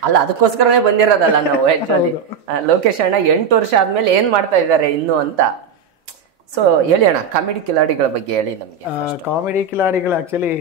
ಅಲ್ಲ, ಅದಕ್ಕೋಸ್ಕರನೇ ಬಂದಿರೋದಲ್ಲ ನಾವು ಆಕ್ಚುಲಿ. ಲೋಕೇಶ್ ಅಣ್ಣ 8 ವರ್ಷ ಆದ್ಮೇಲೆ ಏನ್ ಮಾಡ್ತಾ ಇದ್ದಾರೆ ಇನ್ನು ಅಂತ. ಸೊ ಹೇಳಿ ಅಣ್ಣ, ಕಾಮಿಡಿ ಕಿಲಾಡಿಗಳ ಬಗ್ಗೆ ಹೇಳಿ ನಮಗೆ. ಕಾಮಿಡಿ ಕಿಲಾಡಿಗಳು ಆಕ್ಚುಲಿ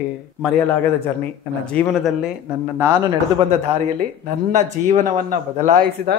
ಮರೆಯಲಾಗದ ಜರ್ನಿ ನನ್ನ ಜೀವನದಲ್ಲಿ. ನಾನು ನಡೆದು ಬಂದ ದಾರಿಯಲ್ಲಿ ನನ್ನ ಜೀವನವನ್ನ ಬದಲಾಯಿಸಿದ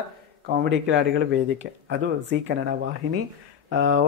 ಕಾಮಿಡಿ ಕಿಲಾಡಿಗಳ ವೇದಿಕೆ, ಅದು ಜೀ ಕನ್ನಡ ವಾಹಿನಿ.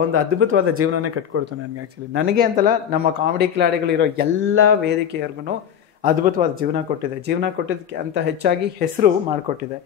ಒಂದು ಅದ್ಭುತವಾದ ಜೀವನನೇ ಕಟ್ಕೊಡ್ತು ನನಗೆ ಆ್ಯಕ್ಚುಲಿ. ನನಗೆ ಅಂತಲ್ಲ, ನಮ್ಮ ಕಾಮಿಡಿ ಕಿಲಾಡಿಗಳಿರೋ ಎಲ್ಲ ವೇದಿಕೆಯವ್ರಿಗೂ ಅದ್ಭುತವಾದ ಜೀವನ ಕೊಟ್ಟಿದೆ. ಜೀವನ ಕೊಟ್ಟಿದ್ದಕ್ಕೆ ಅಂತ ಹೆಚ್ಚಾಗಿ ಹೆಸರು ಮಾಡಿಕೊಟ್ಟಿದೆ.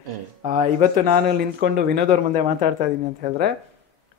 ಇವತ್ತು ನಾನು ನಿಂತ್ಕೊಂಡು ವಿನೋದ್ ಅವ್ರ ಮುಂದೆ ಮಾತಾಡ್ತಾ ಇದ್ದೀನಿ ಅಂತ ಹೇಳಿದ್ರೆ,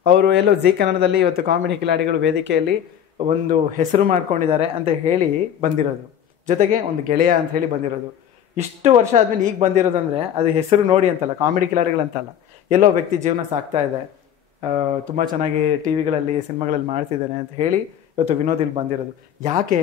ಅವರು ಎಲ್ಲೋ ಜೀ ಕನ್ನಡದಲ್ಲಿ ಇವತ್ತು ಕಾಮಿಡಿ ಕಿಲಾಡಿಗಳು ವೇದಿಕೆಯಲ್ಲಿ ಒಂದು ಹೆಸರು ಮಾಡ್ಕೊಂಡಿದ್ದಾರೆ ಅಂತ ಹೇಳಿ ಬಂದಿರೋದು. ಜೊತೆಗೆ ಒಂದು ಗೆಳೆಯ ಅಂತ ಹೇಳಿ ಬಂದಿರೋದು. ಇಷ್ಟು ವರ್ಷ ಆದ್ಮೇಲೆ ಈಗ ಬಂದಿರೋದಂದ್ರೆ ಅದು ಹೆಸರು ನೋಡಿ ಅಂತಲ್ಲ, ಕಾಮಿಡಿ ಕಿಲಾಡಿಗಳಂತಲ್ಲ, ಎಲ್ಲೋ ವ್ಯಕ್ತಿ ಜೀವನ ಸಾಕ್ತಾ ಇದೆ, ತುಂಬ ಚೆನ್ನಾಗಿ ಟಿವಿಗಳಲ್ಲಿ ಸಿನಿಮಾಗಳಲ್ಲಿ ಮಾಡ್ತಿದ್ದಾನೆ ಅಂತ ಹೇಳಿ ಇವತ್ತು ವಿನೋದ್ ಇಲ್ಲಿ ಬಂದಿರೋದು. ಯಾಕೆ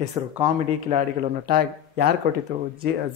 ಹೆಸರು ಕಾಮಿಡಿ ಕಿಲಾಡಿಗಳು ಅನ್ನೋ ಟ್ಯಾಗ್ ಯಾರು ಕೊಟ್ಟಿತ್ತು?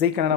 ಜೀ ಕನ್ನಡ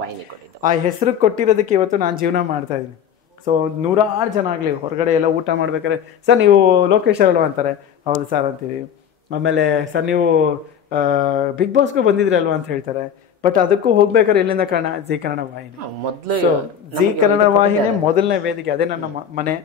ವಾಹಿನಿ. ಆ ಹೆಸರು ಕೊಟ್ಟಿರೋದಕ್ಕೆ ಇವತ್ತು ನಾನು ಜೀವನ ಮಾಡ್ತಾ ಇದ್ದೀನಿ. ಸೊ 100 ಜನ ಆಗಲಿ ಹೊರಗಡೆ ಎಲ್ಲ ಊಟ ಮಾಡ್ಬೇಕಾದ್ರೆ, ಸರ್ ನೀವು ಲೋಕೇಶ್ ಅಲ್ವಾ ಅಂತಾರೆ. ಹೌದು ಸರ್ ಅಂತೀವಿ. ಆಮೇಲೆ ಸರ್ ನೀವು ಬಿಗ್ ಬಾಸ್ಗೂ ಬಂದಿದ್ರಿ ಅಲ್ವಾ ಅಂತ ಹೇಳ್ತಾರೆ. ಬಟ್ ಅದಕ್ಕೂ ಹೋಗ್ಬೇಕಾದ್ರೆ ಎಲ್ಲಿಂದ ಕಾರಣ? ಜೀ ಕನ್ನಡ ವಾಹಿನಿ. ಸೊ ಜೀ ಕನ್ನಡ ವಾಹಿನಿ ಮೊದಲನೇ ವೇದಿಕೆ, ಅದೇ ನನ್ನ ಮನೆ.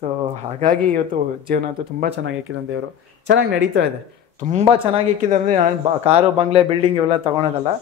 ಸೊ ಹಾಗಾಗಿ ಇವತ್ತು ಜೀವನ ಅಂತೂ ತುಂಬ ಚೆನ್ನಾಗಿ ಇಕ್ಕಿದಂತೆ ದೇವರು. ಚೆನ್ನಾಗಿ ನಡೀತಾ ಇದೆ, ತುಂಬ ಚೆನ್ನಾಗಿ ಇಕ್ಕಿದೆ. ಅಂದರೆ ನಾನು ಕಾರು, ಬಂಗ್ಲೆ, ಬಿಲ್ಡಿಂಗ್ ಇವೆಲ್ಲ ತೊಗೊಳೋದಲ್ಲ,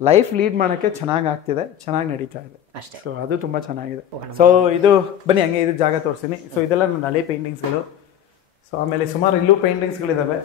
ಲೈಫ್ ಲೀಡ್ ಮಾಡೋಕ್ಕೆ ಚೆನ್ನಾಗಿ ಆಗ್ತಿದೆ, ಚೆನ್ನಾಗಿ ನಡೀತಾ ಇದೆ ಅಷ್ಟೇ. ಸೊ ಅದು ತುಂಬ ಚೆನ್ನಾಗಿದೆ. ಸೊ ಇದು ಬನ್ನಿ ಹಂಗೆ ಇದು ಜಾಗ ತೋರಿಸ್ತೀನಿ. ಸೊ ಇದೆಲ್ಲ ನನ್ನ ಹಳೆ ಪೇಂಟಿಂಗ್ಸ್ಗಳು. ಸೊ ಆಮೇಲೆ ಸುಮಾರು ಇಲ್ಲೂ ಪೇಂಟಿಂಗ್ಸ್ಗಳಿದ್ದಾವೆ.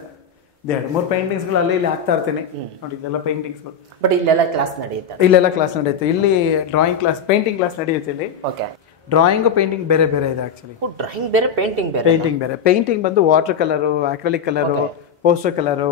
2-3 ಪೇಂಟಿಂಗ್ಸ್ಗಳು ಅಲ್ಲಿ ಇಲ್ಲಿ ಹಾಕ್ತಾ ಇರ್ತೀನಿ ನೋಡಿ. ಇದೆಲ್ಲ ಪೇಂಟಿಂಗ್ಸ್ಗಳು. ಬಟ್ ಇಲ್ಲೆಲ್ಲ ಕ್ಲಾಸ್ ನಡೆಯುತ್ತೆ? ಇಲ್ಲೆಲ್ಲ ಕ್ಲಾಸ್ ನಡೆಯುತ್ತೆ. ಇಲ್ಲಿ ಡ್ರಾಯಿಂಗ್ ಕ್ಲಾಸ್, ಪೇಂಟಿಂಗ್ ಕ್ಲಾಸ್ ನಡೆಯುತ್ತೆ ಇಲ್ಲಿ. ಓಕೆ. ಡ್ರಾಯಿಂಗು ಪೇಂಟಿಂಗ್ ಬೇರೆ ಬೇರೆ ಇದೆ ಆ್ಯಕ್ಚುಲಿ. ಡ್ರಾಯಿಂಗ್ ಬೇರೆ, ಪೇಂಟಿಂಗ್ ಬೇರೆ. ಪೇಂಟಿಂಗ್ ಬೇರೆ. ಪೇಂಟಿಂಗ್ ಬಂದು water colour, acrylic colour, poster colour,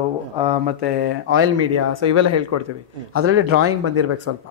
ಮತ್ತೆ ಆಯಿಲ್ ಮೀಡಿಯಾ, ಸೊ ಇವೆಲ್ಲ ಹೇಳ್ಕೊಡ್ತೀವಿ. ಅದರಲ್ಲಿ ಡ್ರಾಯಿಂಗ್ ಬಂದಿರ್ಬೇಕು ಸ್ವಲ್ಪ.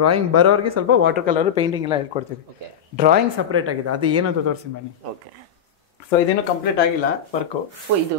ಡ್ರಾಯಿಂಗ್ ಬರೋರಿಗೆ ಸ್ವಲ್ಪ ವಾಟರ್ ಕಲರು, ಪೇಂಟಿಂಗ್ ಎಲ್ಲ ಹೇಳ್ಕೊಡ್ತೀವಿ. ಡ್ರಾಯಿಂಗ್ ಸಪ್ರೇಟ್ ಆಗಿದೆ, ಅದು ಏನಂತ ತೋರಿಸಿ ಬನ್ನಿ. ಓಕೆ. ಸೊ ಇದೇನು ಕಂಪ್ಲೀಟ್ ಆಗಿಲ್ಲ ವರ್ಕು. ಇದು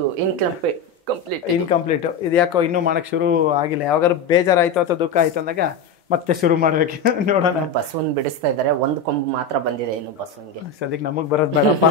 ಇನ್ಕಂಪ್ಲೀಟ್. ಇದು ಯಾಕೋ ಇನ್ನೂ ಮಾಡಕ್ಕೆ ಶುರು ಆಗಿಲ್ಲ. ಯಾವಾಗಾದ್ರು ಬೇಜಾರಾಯ್ತು ಅಥವಾ ದುಃಖ ಆಯ್ತು ಅಂದಾಗ ಮತ್ತೆ ಶುರು ಮಾಡ್ಬೇಕು. ನೋಡೋಣ. ಬಸವನ್ ಬಿಡಿಸ್ತಾ ಇದ್ದಾರೆ, ಒಂದು ಕೊಂಬು ಮಾತ್ರ ಬಂದಿದೆ ಇನ್ನು ಬಸವನ್ಗೆ. ಸದ್ಯಕ್ಕೆ ನಮಗ್ ಬರೋದು ಬೇಡಪ್ಪ,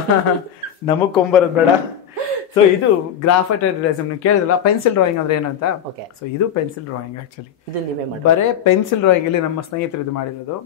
ನಮಗ್ ಕೊಂಬರೋದು ಬೇಡ. ಸೊ ಇದು ಗ್ರಾಫೈಟ್ ರಿಯಲಿಸಮ್. ನೀವು ಕೇಳಿದ್ರಲ್ಲ ಪೆನ್ಸಿಲ್ ಡ್ರಾಯಿಂಗ್ ಅಂದ್ರೆ ಏನಂತ. ಸೊ ಇದು ಪೆನ್ಸಿಲ್ ಡ್ರಾಯಿಂಗ್ ಆಕ್ಚುಲಿ. ಬರೇ ಪೆನ್ಸಿಲ್ ಡ್ರಾಯಿಂಗ್ ಇಲ್ಲಿ ನಮ್ಮ ಸ್ನೇಹಿತರು ಇದು ಮಾಡಿರೋದು.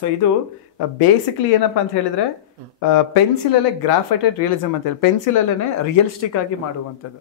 ಸೊ ಇದು ಬೇಸಿಕ್ಲಿ ಏನಪ್ಪಾ ಅಂತ ಹೇಳಿದ್ರೆ, ಪೆನ್ಸಿಲ್ ಅಲ್ಲೇ ಗ್ರಾಫೈಟೆಡ್ ರಿಯಲಿಸಮ್ ಅಂತ ಹೇಳಿ, ಪೆನ್ಸಿಲ್ ಅಲ್ಲೇನೆ ರಿಯಲಿಸ್ಟಿಕ್ ಆಗಿ ಮಾಡುವಂಥದ್ದು.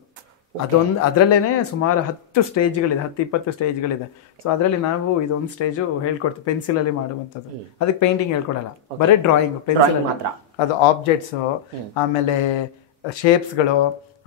ಅದರಲ್ಲೇನೆ ಸುಮಾರು 10 ಸ್ಟೇಜ್ಗಳಿದೆ, 10-20 ಸ್ಟೇಜ್ಗಳಿದೆ. ಸೊ ಅದರಲ್ಲಿ ನಾವು ಇದೊಂದು ಸ್ಟೇಜು ಹೇಳ್ಕೊಡ್ತೀವಿ ಪೆನ್ಸಿಲ್ ಅಲ್ಲಿ ಮಾಡುವಂಥದ್ದು. ಅದಕ್ಕೆ ಪೇಂಟಿಂಗ್ ಹೇಳ್ಕೊಡಲ್ಲ, ಬರೀ ಡ್ರಾಯಿಂಗ್ ಪೆನ್ಸಿಲ್ ಮಾತ್ರ. ಅದು ಆಬ್ಜೆಕ್ಟ್ಸು, ಆಮೇಲೆ ಶೇಪ್ಸ್ಗಳು,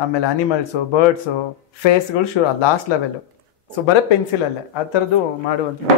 ಆಮೇಲೆ ಅನಿಮಲ್ಸು, ಬರ್ಡ್ಸು, ಫೇಸ್ಗಳು ಶುರು ಲಾಸ್ಟ್ ಲೆವೆಲ್ಲು. ಸೊ ಬರೀ ಪೆನ್ಸಿಲಲ್ಲೇ ಆ ಥರದ್ದು ಮಾಡುವಂಥದ್ದು.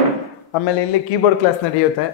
ಆಮೇಲೆ ಇಲ್ಲಿ ಕೀಬೋರ್ಡ್ ಕ್ಲಾಸ್ ನಡೆಯುತ್ತೆ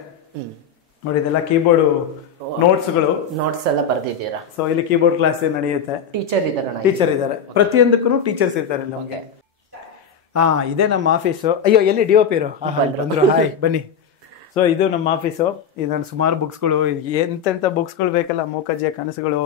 ನೋಡಿ. ಇದೆಲ್ಲ ಕೀಬೋರ್ಡ್ ನೋಟ್ಸ್ ಎಲ್ಲ ಬರ್ದಿದ್ದೀರಾ. ಸೊ ಇಲ್ಲಿ ಕೀಬೋರ್ಡ್ ಕ್ಲಾಸ್ ನಡೆಯುತ್ತೆ. ಟೀಚರ್ ಇದ್ದಾರೆ, ಪ್ರತಿಯೊಂದಕ್ಕೂ ಟೀಚರ್ಸ್ ಇರ್ತಾರೆ ನಮಗೆ. ಇದೇ ನಮ್ಮ ಆಫೀಸು. ಅಯ್ಯೋ ಎಲ್ಲಿ DOP ಇರೋ ಬಂದ್ರು. ಹಾಯ್ ಬನ್ನಿ. ಸೊ ಇದು ನಮ್ಮ ಆಫೀಸು. ಇದು ನನ್ನ ಸುಮಾರು ಬುಕ್ಸ್ಗಳು, ಎಂತೆಂಥ ಬುಕ್ಸ್ಗಳು ಬೇಕಲ್ಲ, ಮೂಕಜ್ಜಿಯ ಕನಸುಗಳು,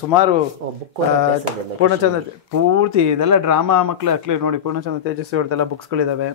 ಸುಮಾರು ಪೂರ್ಣಚಂದ್ರ ಪೂರ್ತಿ ಇದೆಲ್ಲ ಡ್ರಾಮಾ ಮಕ್ಕಳು ನೋಡಿ. ಪೂರ್ಣಚಂದ್ರ ತೇಜಸ್ವಿ ಅವ್ರದ್ದೆಲ್ಲ ಬುಕ್ಸ್ಗಳಿದಾವೆ,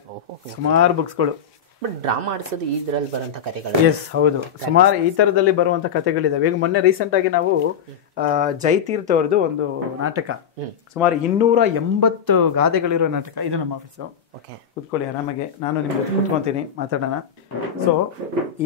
ಸುಮಾರು ಬುಕ್ಸ್ಗಳು. ಬಟ್ ಡ್ರಾಮಾ ಆಡಿಸೋದು ಇದ್ರಲ್ಲಿ ಬರೋಂಥ ಕಥೆಗಳು. ಎಸ್, ಹೌದು. ಸುಮಾರು ಈ ಥರದಲ್ಲಿ ಬರುವಂಥ ಕಥೆಗಳಿದ್ದಾವೆ. ಈಗ ಮೊನ್ನೆ ರೀಸೆಂಟಾಗಿ ನಾವು ಜೈತೀರ್ಥ ಅವ್ರದ್ದು ಒಂದು ನಾಟಕ, ಸುಮಾರು 280 ಗಾದೆಗಳಿರೋ ನಾಟಕ. ಇದು ನಮ್ಮ ಆಫೀಸು. ಓಕೆ, ಕೂತ್ಕೊಳ್ಳಿ ಆರಾಮಾಗೆ, ನಾನು ನಿಮ್ಮ ಜೊತೆ ಕೂತ್ಕೊತೀನಿ, ಮಾತಾಡೋಣ. ಸೊ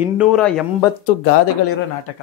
280 ಗಾದೆಗಳಿರೋ ನಾಟಕ,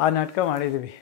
ಆ ನಾಟಕ ಮಾಡಿದ್ದೀವಿ.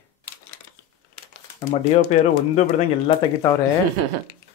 ನಮ್ಮ DOP ಅವರು ಒಂದು ಬಿಡ್ದಂಗೆ ಎಲ್ಲ ತೆಗಿತಾವ್ರೆ.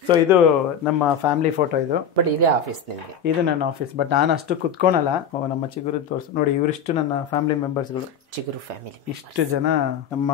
ಸೊ ಇದು ನಮ್ಮ ಫ್ಯಾಮಿಲಿ ಫೋಟೋ. ಇದು ಬಟ್ ಇದೇ ಆಫೀಸ್ ನಿಮಗೆ? ಇದು ನನ್ನ ಆಫೀಸ್. ಬಟ್ ನಾನು ಅಷ್ಟು ಕುತ್ಕೊಳಲ್ಲ. ನಮ್ಮ ಚಿಗುರು ತೋರಿಸು ನೋಡಿ. ಇವರಿಷ್ಟು ನನ್ನ ಫ್ಯಾಮಿಲಿ ಮೆಂಬರ್ಸ್ಗಳು. ಚಿಗುರು ಫ್ಯಾಮಿಲಿ ಇಷ್ಟು ಜನ ನಮ್ಮ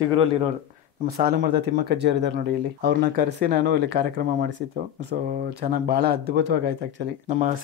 ಚಿಗುರಲ್ಲಿ ಇರೋರು. ನಮ್ಮ ಸಾಲುಮರದ ತಿಮ್ಮಕ್ಕಜ್ಜಿಯವರು ಇದ್ದಾರೆ ನೋಡಿ ಇಲ್ಲಿ. ಅವ್ರನ್ನ ಕರೆಸಿ ನಾನು ಇಲ್ಲಿ ಕಾರ್ಯಕ್ರಮ ಮಾಡಿಸಿತ್ತು. ಸೊ ಚೆನ್ನಾಗಿ ಭಾಳ ಅದ್ಭುತವಾಗಿ ಆಯ್ತು ಆ್ಯಕ್ಚುಲಿ. ನಮ್ಮ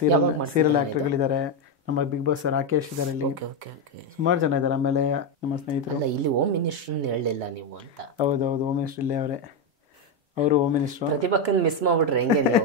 ಸೀರಿಯಲ್ ಆ್ಯಕ್ಟರ್ಗಳಿದ್ದಾರೆ. ನಮ್ಮ ಬಿಗ್ ಬಾಸ್ ರಾಕೇಶ್ ಇದ್ದಾರೆ ಇಲ್ಲಿ. ಸುಮಾರು ಜನ ಇದ್ದಾರೆ. ಆಮೇಲೆ ನಮ್ಮ ಸ್ನೇಹಿತರು. ಇಲ್ಲಿ ಹೋಮ್ ಮಿನಿಸ್ಟರ್ ಹೇಳಿಲ್ಲ ನೀವು ಅಂತ? ಹೌದೌದು, ಹೋಮ್ ಮಿನಿಸ್ಟರ್ ಇಲ್ಲೇ ಅವರೇ. ಅವರು ಹೋಮ್ ಮಿನಿಸ್ಟರ್. ಪ್ರತಿಭಕ್ಕನ್ ಮಿಸ್ ಮಾಡ್ಬಿಟ್ರೆ ಹೆಂಗೆ ನೀವು?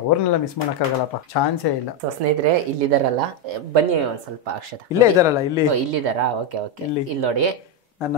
ಅವ್ರನ್ನೆಲ್ಲ ಮಿಸ್ ಮಾಡೋಕ್ಕಾಗಲ್ಲಪ್ಪ, ಚಾನ್ಸೇ ಇಲ್ಲ. ಸೊ ಸ್ನೇಹಿತರೆ, ಇಲ್ಲಿದಾರಲ್ಲ, ಬನ್ನಿ ಒಂದ್ ಸ್ವಲ್ಪ ಅಕ್ಷತ. ಇಲ್ಲೇ ಇದ್ದಾರಲ್ಲ ಇಲ್ಲಿ. ಇಲ್ಲಿದಾರಾ? Okay okay. ಇಲ್ಲಿ ನೋಡಿ, ನನ್ನ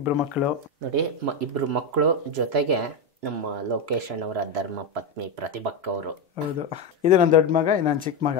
ಇಬ್ರು ಮಕ್ಕಳು ನೋಡಿ, ಇಬ್ರು ಮಕ್ಕಳು ಜೊತೆಗೆ ನಮ್ಮ ಲೋಕೇಶ್ ಅವರ ಧರ್ಮ ಪತ್ನಿ ಪ್ರತಿಭಕ್ಕ ಅವರು. ಹೌದು, ಇದು ನನ್ನ ದೊಡ್ಡ ಮಗ, ನನ್ನ ಚಿಕ್ಕ ಮಗ.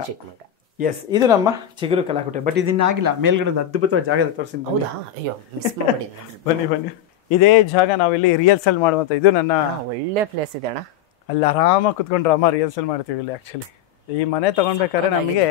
ಎಸ್, ಇದು ನಮ್ಮ ಚಿಗುರು ಕಲಾಕುಟೆ. ಬಟ್ ಇದನ್ನಾಗಿಲ್ಲ, ಮೇಲ್ಗಡೆ ಅದ್ಭುತವಾದ ಜಾಗದಲ್ಲಿ ತೋರಿಸಿದ್ದು. ಹೌದಾ? ಅಯ್ಯೋ, ಮಿಸ್ ಮಾಡಿ. ಬನ್ನಿ ಬನ್ನಿ, ಇದೇ ಜಾಗ ನಾವಿಲ್ಲಿ ರಿಹರ್ಸಲ್ ಮಾಡುವಂಥ. ಇದು ನನ್ನ ಒಳ್ಳೆ ಪ್ಲೇಸ್ ಇದೆ ಅಣ್ಣ. ಅಲ್ಲಿ ಆರಾಮಾಗಿ ಕುತ್ಕೊಂಡು ಡ್ರಾಮಾ ರಿಹರ್ಸಲ್ ಮಾಡ್ತೀವಿ ಇಲ್ಲಿ. ಆ್ಯಕ್ಚುಲಿ ಈ ಮನೆ ತೊಗೊಳ್ಬೇಕಾದ್ರೆ ನಮಗೆ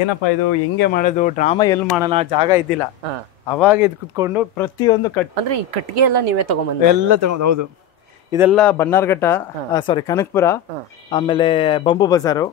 ಏನಪ್ಪ ಇದು ಹೆಂಗೆ ಮಾಡೋದು, ಡ್ರಾಮಾ ಎಲ್ಲಿ ಮಾಡೋಣ, ಜಾಗ ಇದ್ದಿಲ್ಲ. ಅವಾಗ ಇದು ಕುತ್ಕೊಂಡು ಪ್ರತಿಯೊಂದು ಅಂದ್ರೆ ಈ ಕಟ್ಟಿಗೆ ಎಲ್ಲ ನೀವೇ ತಗೊಂಡ್ಬಂದು? ಎಲ್ಲ ತಗೊಂಡು. ಹೌದು, ಇದೆಲ್ಲ ಬನ್ನಾರ್ಘಟ್ಟ, ಸಾರಿ ಕನಕಪುರ, ಆಮೇಲೆ ಬಂಬು ಬಜಾರು.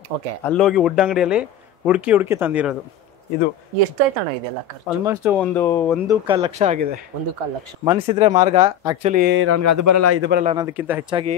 ಅಲ್ಲೋಗಿ ವುಡ್ ಅಂಗಡಿಯಲ್ಲಿ ಹುಡುಕಿ ತಂದಿರೋದು. ಇದು ಎಷ್ಟಾಯ್ತಣ್ಣ ಇದೆಲ್ಲ? ಆಲ್ಮೋಸ್ಟ್ 1.25 ಲಕ್ಷ ಆಗಿದೆ. 1.25 ಲಕ್ಷ. ಮನಸ್ಸಿದ್ರೆ ಮಾರ್ಗ. ಆ್ಯಕ್ಚುಲಿ ನನಗೆ ಅದು ಬರಲ್ಲ ಇದು ಬರಲ್ಲ ಅನ್ನೋದಕ್ಕಿಂತ ಹೆಚ್ಚಾಗಿ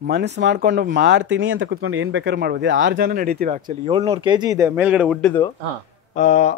ಮನಸ್ಸು ಮಾಡ್ಕೊಂಡು ಮಾಡ್ತೀನಿ ಅಂತ ಕುತ್ಕೊಂಡು ಏನು ಬೇಕಾದ್ರೂ ಮಾಡ್ಬೋದು. 6 ಜನ ನಡೀತೀವಿ. ಆ್ಯಕ್ಚುಲಿ 700 kg ಇದೆ ಮೇಲ್ಗಡೆ ವುಡ್ದು.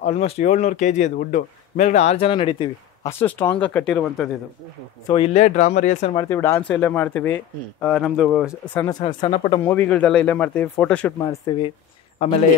ಆಲ್ಮೋಸ್ಟ್ 700 kg ಅದು ವುಡ್ಡು. ಮೇಲ್ಗಡೆ 6 ಜನ ನಡೀತೀವಿ. ಅಷ್ಟು ಸ್ಟ್ರಾಂಗಾಗಿ ಕಟ್ಟಿರುವಂಥದ್ದು ಇದು. ಸೊ ಇಲ್ಲೇ ಡ್ರಾಮಾ ರಿಹರ್ಸಲ್ ಮಾಡ್ತೀವಿ, ಡಾನ್ಸ್ ಇಲ್ಲೇ ಮಾಡ್ತೀವಿ, ನಮ್ಮದು ಸಣ್ಣ ಪುಟ್ಟ ಮೂವಿಗಳ್ದೆಲ್ಲ ಇಲ್ಲೇ ಮಾಡ್ತೀವಿ, ಫೋಟೋಶೂಟ್ ಮಾಡಿಸ್ತೀವಿ. ಆಮೇಲೆ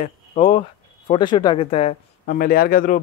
ಫೋಟೋಶೂಟ್ ಆಗುತ್ತೆ. ಆಮೇಲೆ ಯಾರಿಗಾದ್ರೂ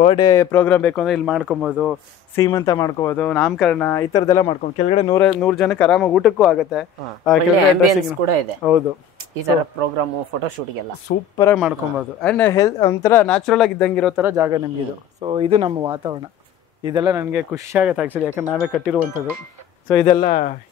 ಬರ್ಡೇ ಪ್ರೋಗ್ರಾಮ್ ಬೇಕು ಅಂದರೆ ಇಲ್ಲಿ ಮಾಡ್ಕೊಬೋದು, ಸೀಮಂತ ಮಾಡ್ಕೋಬೋದು, ನಾಮಕರಣ, ಈ ಥರದ್ದೆಲ್ಲ ಮಾಡ್ಕೊಂಡು ಕೆಳಗಡೆ 100 ಜನಕ್ಕೆ ಆರಾಮಾಗಿ ಊಟಕ್ಕೂ ಆಗುತ್ತೆ. ಹೌದು, ಈ ಥರ ಪ್ರೋಗ್ರಾಮು ಫೋಟೋಶೂಟ್ಗೆಲ್ಲ ಸೂಪರಾಗಿ ಮಾಡ್ಕೊಬೋದು. ಆ್ಯಂಡ್ ಒಂಥರ ನ್ಯಾಚುರಲ್ ಆಗಿ ಇದ್ದಂಗೆ ಇರೋ ಥರ ಜಾಗ ನಿಮಗಿದು. ಸೊ ಇದು ನಮ್ಮ ವಾತಾವರಣ. ಇದೆಲ್ಲ ನನಗೆ ಖುಷಿ ಆಗುತ್ತೆ ಆ್ಯಕ್ಚುಲಿ, ಯಾಕಂದ್ರೆ ನಾವೇ ಕಟ್ಟಿರುವಂಥದ್ದು. ಸೊ ಇದೆಲ್ಲ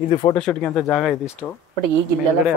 ಇದು ಫೋಟೋಶೂಟ್ಗೆ ಅಂತ ಜಾಗ ಇದಿಷ್ಟು. ಬಟ್ ಈಗ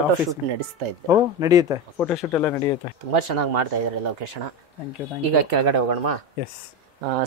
ಫೋಟೋಶೂಟ್ ನಡೆಸ್ತಾ ಇತ್ತು? ನಡೆಯುತ್ತೆ, ಫೋಟೋಶೂಟ್ ಎಲ್ಲ ನಡೆಯುತ್ತೆ. ತುಂಬಾ ಚೆನ್ನಾಗಿ ಮಾಡ್ತಾ ಇದ್ದಾರೆ ಲೊಕೇಶನ್. Thank you. ಈಗ ಕೆಳಗಡೆ ಹೋಗೋಣ. ಎಸ್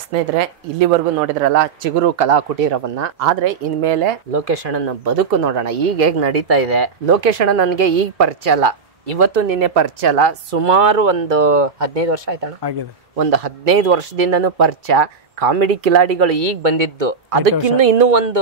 ಸ್ನೇಹಿತರೆ, ಇಲ್ಲಿವರೆಗೂ ನೋಡಿದ್ರಲ್ಲ ಚಿಗುರು ಕಲಾ ಕುಟೀರವನ್ನ. ಆದ್ರೆ ಇನ್ಮೇಲೆ ಲೊಕೇಶನ್ ಅನ್ನ ಬದುಕು ನೋಡೋಣ. ಈಗ ಹೇಗ್ ನಡೀತಾ ಇದೆ ಲೊಕೇಶನ್ ನನಗೆ ಈಗ ಪರಿಚಯ ಅಲ್ಲ, ಇವತ್ತು ನಿನ್ನೆ ಪರಿಚಯ ಅಲ್ಲ, ಸುಮಾರು ಒಂದು 15 ವರ್ಷ ಆಯ್ತಣ್ಣ. ಒಂದು 15 ವರ್ಷದಿಂದನೂ ಪರಿಚಯ. ಕಾಮಿಡಿ ಕಿಲಾಡಿಗಳು ಈಗ ಬಂದಿದ್ದು, ಅದಕ್ಕಿನ್ನು ಇನ್ನೂ ಒಂದು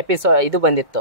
ಎಪಿಸೋಡ್ ಇದು ಬಂದಿತ್ತು,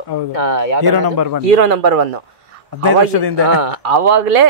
ಹೀರೋ ನಂಬರ್ 1. ಅವಾಗಲೇ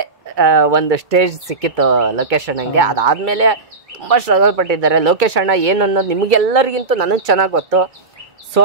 ಒಂದು ಸ್ಟೇಜ್ ಸಿಕ್ಕಿತ್ತು ಲೊಕೇಶನ್ ಹಂಗೆ. ಅದಾದ್ಮೇಲೆ ತುಂಬಾ ಸ್ಟ್ರಗಲ್ ಪಟ್ಟಿದ್ದಾರೆ. ಲೊಕೇಶನ್ ಏನು ಅನ್ನೋದು ನಿಮ್ಗೆಲ್ಲರಿಗಿಂತೂ ನನಗೆ ಚೆನ್ನಾಗಿ ಗೊತ್ತು. ಸೊ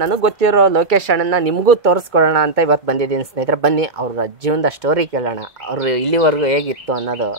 ನನಗೆ ಗೊತ್ತಿರೋ ಲೊಕೇಶನ್ನ ನಿಮಗೂ ತೋರಿಸ್ಕೊಡೋಣ ಅಂತ ಇವತ್ತು ಬಂದಿದ್ದೀನಿ ಸ್ನೇಹಿತರೆ. ಬನ್ನಿ ಅವ್ರ ಜೀವನದ ಸ್ಟೋರಿ ಕೇಳೋಣ, ಅವ್ರು ಇಲ್ಲಿವರೆಗೂ ಹೇಗಿತ್ತು ಅನ್ನೋದು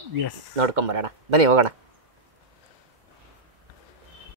ನೋಡ್ಕೊಂಬರೋಣ. ಬನ್ನಿ ಹೋಗೋಣ.